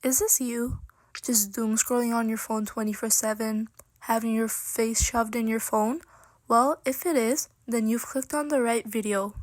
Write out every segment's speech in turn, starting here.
Is this you? Just doom scrolling on your phone 24/7, having your face shoved in your phone? Well, if it is, then you've clicked on the right video.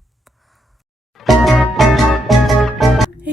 Hey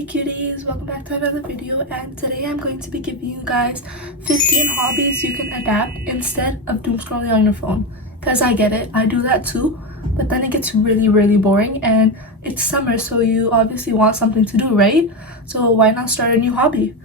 cuties, welcome back to another video, and today I'm going to be giving you guys 15 hobbies you can adapt instead of doom scrolling on your phone. Because I get it, I do that too, but then it gets really boring, and it's summer, so you obviously want something to do, right? So why not start a new hobby?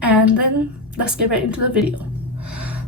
And then let's get right into the video.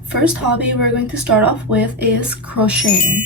First hobby we're going to start off with is crocheting.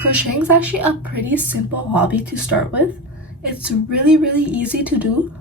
Crocheting is actually a pretty simple hobby to start with. It's really easy to do,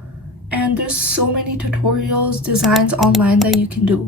and there's so many tutorials, designs online that you can do.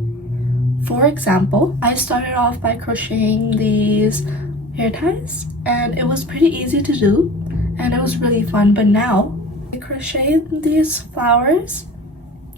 For example, I started off by crocheting these hair ties, and it was pretty easy to do, and it was really fun. But now I crochet these flowers,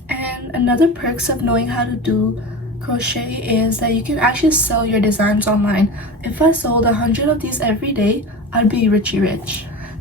and another perks of knowing how to do crochet is that you can actually sell your designs online. If I sold 100 of these every day, I'd be rich.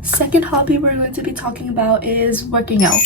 Second hobby we're going to be talking about is working out.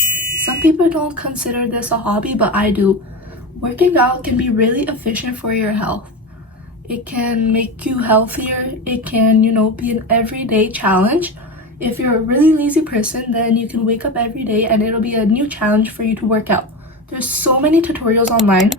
Some people don't consider this a hobby, but I do. Working out can be really efficient for your health. It can make you healthier. It can, be an everyday challenge. If you're a really lazy person, then you can wake up every day and it'll be a new challenge for you to work out. There's so many tutorials online.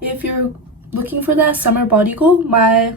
If you're looking for that summer body goal, my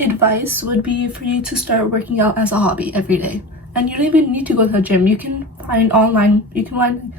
advice would be for you to start working out as a hobby every day. And you don't even need to go to the gym. You can find online, you don't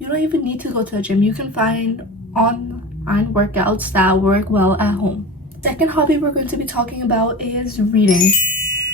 even need to go to the gym. You can find online workouts that work well at home. Second hobby we're going to be talking about is reading.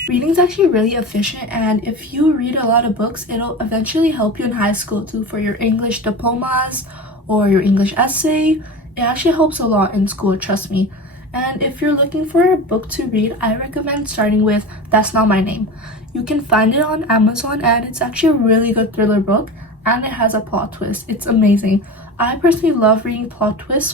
Reading is actually really efficient, and if you read a lot of books, it'll eventually help you in high school too for your English diplomas or your English essay. It actually helps a lot in school, trust me. And if you're looking for a book to read, I recommend starting with That's Not My Name. You can find it on Amazon, and it's actually a really good thriller book, and it has a plot twist. It's amazing. I personally love reading plot twist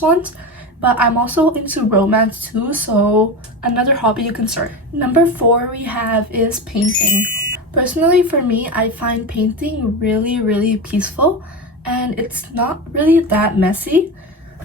ones, but I'm also into romance too, so another hobby you can start. Number 4 we have is painting. Personally, for me, I find painting really peaceful, and it's not really that messy.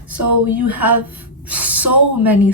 So you have so many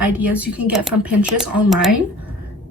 ideas you can get from Pinterest online.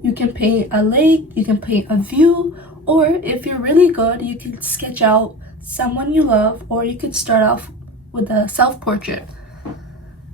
You can paint a lake, you can paint a view, or if you're really good, you can sketch out someone you love, or you could start off with a self-portrait.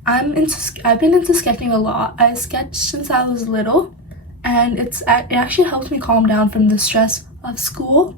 I've been into sketching a lot. I sketched since I was little, and it actually helps me calm down from the stress of school,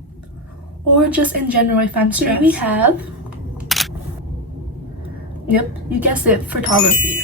or just in general if I'm stressed. Here we have, yep, you guessed it, photography.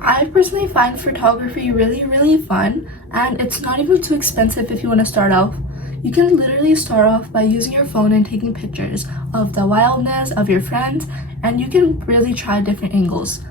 I personally find photography really fun, and it's not even too expensive if you want to start off. You can literally start off by using your phone and taking pictures of the wildness of your friends, and you can really try different angles.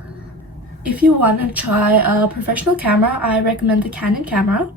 If you want to try a professional camera, I recommend the Canon camera.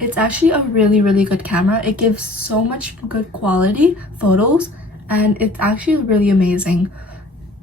It's actually a really good camera. It gives so much good quality photos, and it's actually really amazing.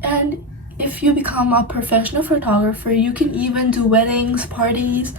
And if you become a professional photographer, you can even do weddings, parties,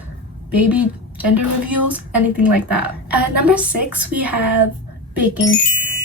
baby gender reveals, anything like that. At number 6, we have baking.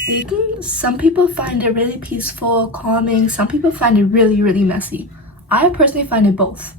Baking, some people find it really peaceful, calming. Some people find it really messy. I personally find it both.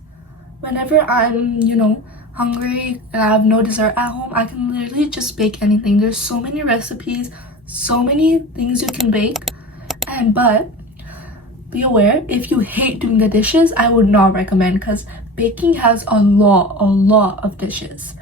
Whenever I'm, hungry and I have no dessert at home, I can literally just bake anything. There's so many recipes, so many things you can bake. But be aware, if you hate doing the dishes, I would not recommend, because baking has a lot of dishes.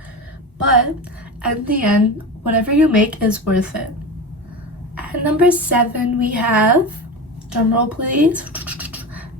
But at the end, whatever you make is worth it. At number 7, we have, drumroll please,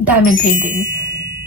diamond painting.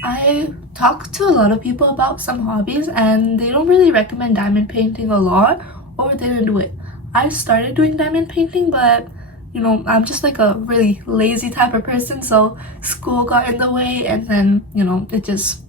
I talk to a lot of people about some hobbies, and they don't really recommend diamond painting a lot, or they didn't do it. I started doing diamond painting, but I'm just like a really lazy type of person, so school got in the way, and then it just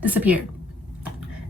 disappeared.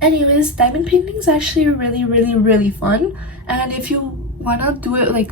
Anyways, diamond painting is actually really fun, and if you want to do it like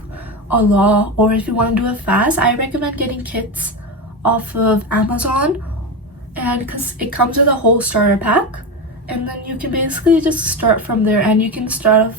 a lot, or if you want to do it fast, I recommend getting kits off of Amazon, and because it comes with a whole starter pack, and then you can basically just start from there, and you can start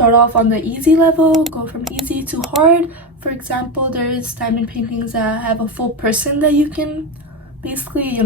start off on the easy level, go from easy to hard. For example, there's diamond paintings that have a full person that you can basically,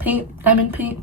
paint, diamond paint.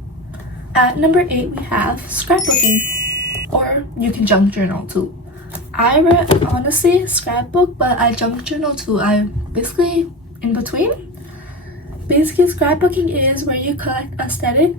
At number 8, we have scrapbooking, or you can junk journal too. I read, honestly, scrapbook, but I junk journal too. I basically in between. Basically, scrapbooking is where you collect aesthetic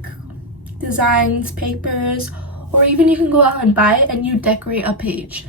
designs, papers, or even you can go out and buy it and you decorate a page.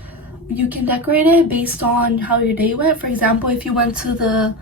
You can decorate it based on how your day went. For example, if you went to the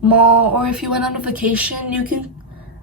mall or if you went on a vacation, you can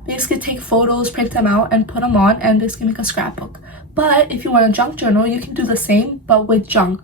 basically take photos, print them out, and put them on and basically make a scrapbook. But if you want a junk journal, you can do the same but with junk.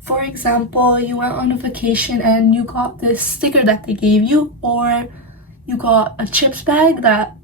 For example, you went on a vacation and you got this sticker that they gave you, or you got a chips bag that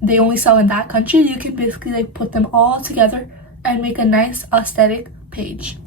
they only sell in that country. You can basically put them all together and make a nice aesthetic page.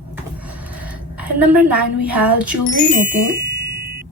At number 9, we have jewelry making.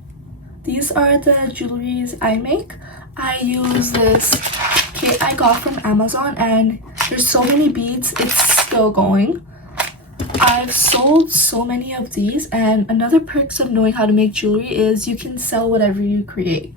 These are the jewelries I make. I use this kit I got from Amazon, and there's so many beads, it's still going. I've sold so many of these, and another perks of knowing how to make jewelry is you can sell whatever you create.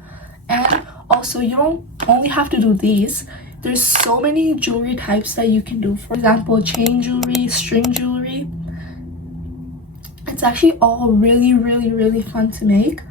And also, you don't only have to do these. There's so many jewelry types that you can do. For example, chain jewelry, string jewelry. It's actually all really fun to make.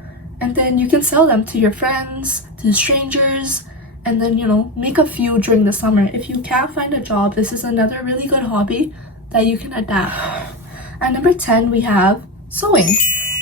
And then you can sell them to your friends, to strangers, and then, make a few during the summer. If you can't find a job, this is another really good hobby that you can adapt. At number 10, we have sewing.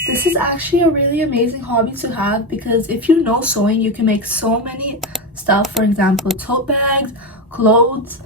This is actually a really amazing hobby to have because if you know sewing, you can make so many stuff. For example, tote bags, clothes.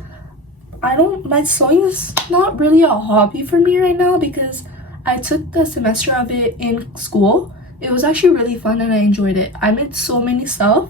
My sewing is not really a hobby for me right now because I took the semester of it in school. It was actually really fun and I enjoyed it. I made so many stuff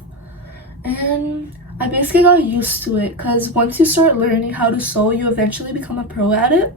and I basically got used to it because once you start learning how to sew, you eventually become a pro at it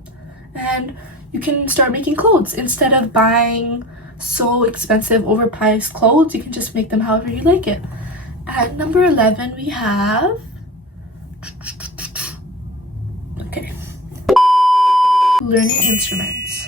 and you can start making clothes. Instead of buying so expensive, overpriced clothes, you can just make them however you like it. At number 11, we have learning instruments.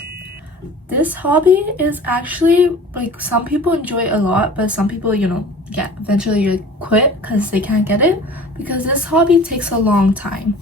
This hobby is actually, some people enjoy it a lot, but some people, eventually quit because they can't get it, because this hobby takes a long time.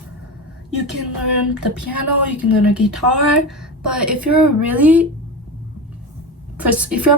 You can learn the piano, you can learn a guitar, but if you're a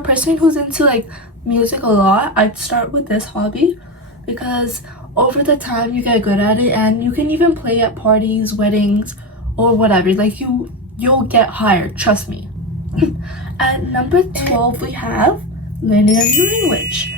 person who's into music a lot, I'd start with this hobby because over the time you get good at it and you can even play at parties, weddings, or whatever. You'll get hired, trust me. At number 12, we have learning a new language.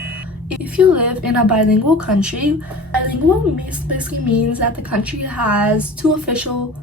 If you live in a bilingual country, bilingual basically means that the country has 2 official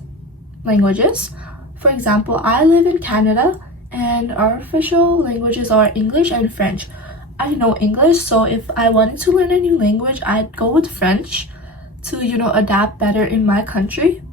languages. For example, I live in Canada and our official languages are English and French. I know English, so if I wanted to learn a new language, I'd go with French to, adapt better in my country.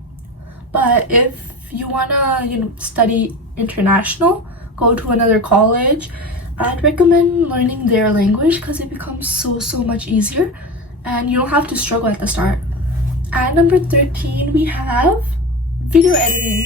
But if you wanna, study international, go to another college, I'd recommend learning their language because it becomes so much easier and you don't have to struggle at the start. At number 13, we have video editing.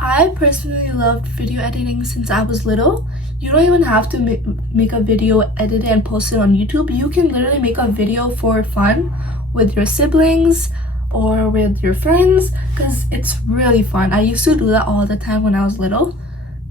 I personally loved video editing since I was little. You don't even have to make a video, edit it, and post it on YouTube. You can literally make a video for fun with your siblings or with your friends because it's really fun. I used to do that all the time when I was little.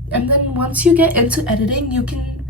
And then once you get into editing, you can,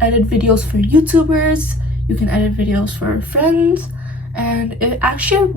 edit videos for YouTubers, you can edit videos for friends, and it actually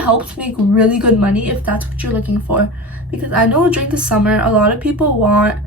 helps make really good money if that's what you're looking for. Because I know during the summer, a lot of people want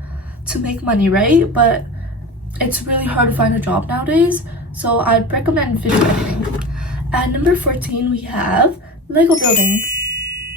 to make money, right? But it's really hard to find a job nowadays, so I'd recommend video editing. At number 14, we have Lego building.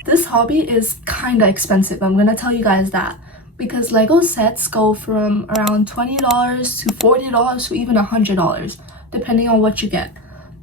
This hobby is kinda expensive, I'm gonna tell you guys that, because Lego sets go from around $20 to $40 to even $100, depending on what you get.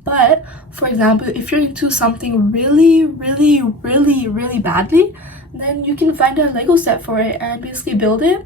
But, for example, if you're into something really badly, then you can find a Lego set for it and basically build it,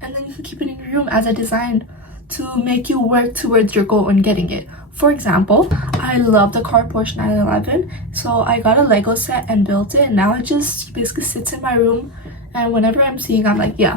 and then you can keep it in your room as a design to make you work towards your goal in getting it. For example, I love the car Porsche 911, so I got a Lego set and built it, and now it just basically sits in my room, and whenever I'm seeing, I'm like, yeah,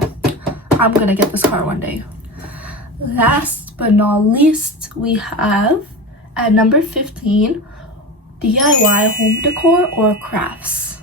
I'm gonna get this car one day. Last but not least, we have at number 15, DIY home decor or crafts.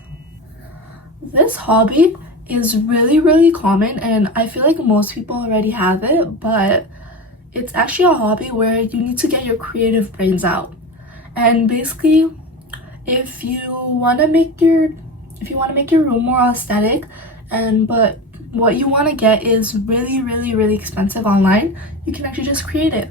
This hobby is really common, and I feel like most people already have it, but it's actually a hobby where you need to get your creative brains out. And basically, if you want to make your room more aesthetic, but what you want to get is really expensive online, you can actually just create it.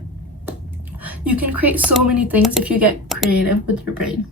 You can create so many things if you get creative with your brain.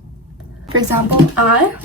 For example, I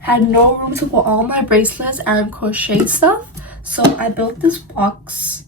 had no room to put all my bracelets and crochet stuff, so I built this box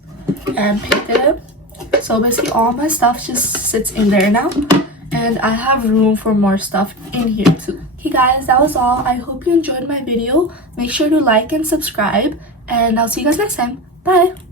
and painted it. So basically all my stuff just sits in there now, and I have room for more stuff in here too. Okay guys, that was all. I hope you enjoyed my video. Make sure to like and subscribe, and I'll see you guys next time. Bye!